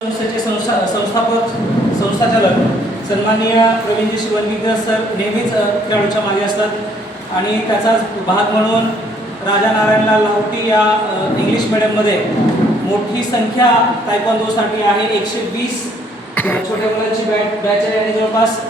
संस्थेचे संस्थापक संस्थाचालक सन्माननीय प्रवीणजी शिवणगीकर सर नेहमीच खेळाडूच्या मागे असतात आणि त्याचाच भाग म्हणून राजा नारायणलाल लाहोटी या इंग्लिश मीडियममध्ये मोठी संख्या तायक्वांदोसाठी आहे. 120 छोट्या मुलांची बॅच आहे आणि जवळपास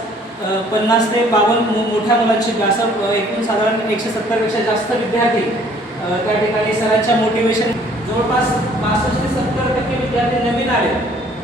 50 ते 52 मोठ्या मुलांची असं एकूण साधारण 170 पेक्षा जास्त विद्यार्थी त्या ठिकाणी सरांच्या मोटिवेशन जवळपास 65 ते 70% विद्यार्थी नवीन आले.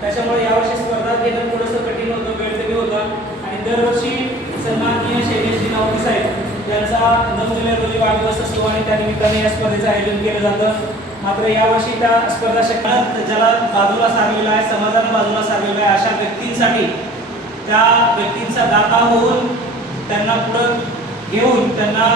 त्याच्यामुळे यावर्षी स्पर्धा घेणं थोडंसं कठीण होतं, वेळ कमी होता आणि दरवर्षी सन्माननीय शैलेशजी लाहोटी साहेब यांचा 9 जुलै रोजी वाढदिवस असतो आणि त्या निमित्ताने या स्पर्धेचं आयोजन केलं जातं. मात्र यावर्षी त्या स्पर्धा शक्यत ज्याला बाजूला सारलेला आहे, समाजानं बाजूला सारलेला आहे, अशा व्यक्तींसाठी त्या व्यक्तींचा दाता होऊन त्यांना पुढं घेऊन त्यांना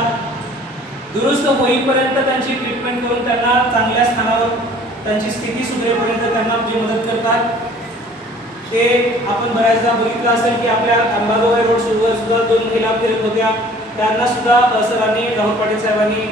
दुरुस्त होईपर्यंत त्यांची ट्रीटमेंट करून त्यांना चांगल्या स्थानावर त्यांची स्थिती सुधारेपर्यंत त्यांना जी मदत करतात ते आपण बऱ्याचदा बघितलं असेल की आपल्या अंबाजोगाई रोड सुद्धा 2 महिला फिरत होत्या. त्यांना सुद्धा सरांनी राहुल पाटील साहेबांनी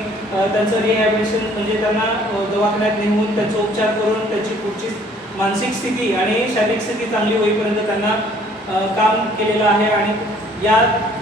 त्यांचं रिहॅबिलिटेशन म्हणजे त्यांना दवाखान्यात नेमून त्यांचा उपचार करून त्यांची पुढची मानसिक स्थिती आणि शारीरिक स्थिती चांगली होईपर्यंत त्यांना काम केलेलं आहे. आणि या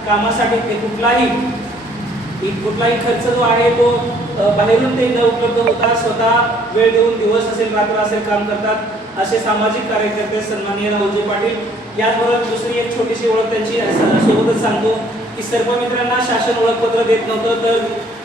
कामासाठी ते कुठलाही खर्च जो आहे तो बाहेरून ते न उपलब्ध होता स्वतः वेळ देऊन दिवस असेल रात्र असेल काम करतात. असे सामाजिक कार्यकर्ते सन्माननीय राहुलजी पाटील. याचबरोबर दुसरी एक छोटीशी ओळख त्यांची सोबतच सांगतो की सर्पमित्रांना शासन ओळखपत्र देत नव्हतं, तर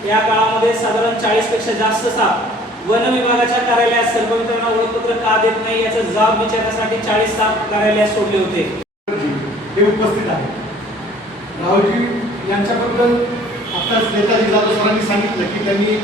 या काळामध्ये साधारण 40 पेक्षा जास्त साप वन विभागाच्या कार्यालयात सर्पमित्रांना ओळखपत्र का देत नाही याचा जबाब विचारण्यासाठी 40 साप कार्यालयात सोडले होते. ते उपस्थित आहे. राहुलजी यांच्याबद्दल आताच नेताजी जाधव सरांनी सांगितलं की त्यांनी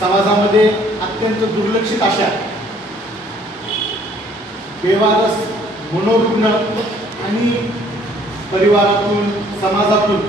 समाजामध्ये अत्यंत दुर्लक्षित अशा बेवारस मनोरुग्ण आणि परिवारातून समाजातून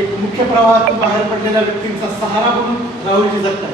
एक मुख्य प्रवाहातून बाहेर पडलेल्या व्यक्तींचा सहारा म्हणून राहुलजी जगतात.